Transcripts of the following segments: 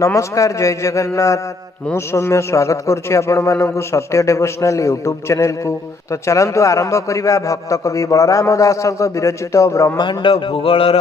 नमस्कार जय जगन्नाथ मु सौम्य स्वागत करुछि आपण मानकु सत्य डिवोशनल यूट्यूब चैनल को। तो चलंतु आरंभ करिबा भक्त कवि बलराम दासक विरचित ब्रह्मांड भूगोलर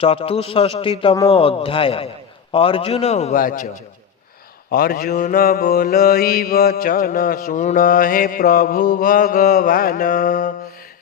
64तम अध्याय। अर्जुन उवाच अर्जुन बोलई वचन सुन हे प्रभु भगवान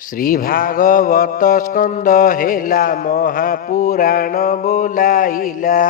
श्री भागवत स्कंद हेला महापुराण बोलाइला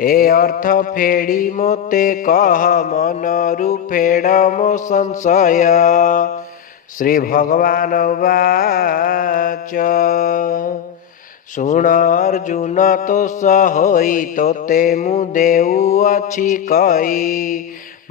ए अर्थ फेड़ी मोते कह मनरु फेड़ मो संशय श्री भगवान वाच सुन अर्जुन तोष होई तोते मु देउ अछि कई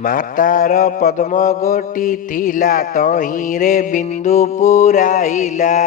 मातार पद्म गोटी थिला तही रे बिंदु पुराइला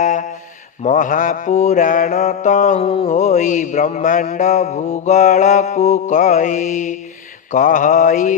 महापुराण तहु होई ब्रह्मांड भूगोल कु कही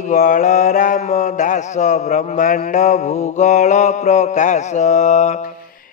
बलराम दास ब्रह्मांड भूगोल प्रकाश।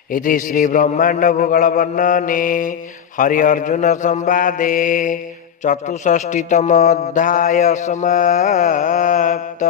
इति श्री ब्रह्मांड भूगोल वर्णने हरि अर्जुन संवादे 64तम अध्याय समाप्त।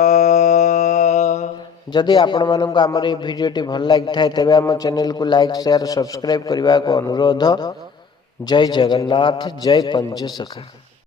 जदि आपण मानक आमर ये भिडियोटी भल लागि थाए तेबे आम चैनल को लाइक शेयर सब्सक्राइब करने को अनुरोध। जय जगन्नाथ जय पंच सखा।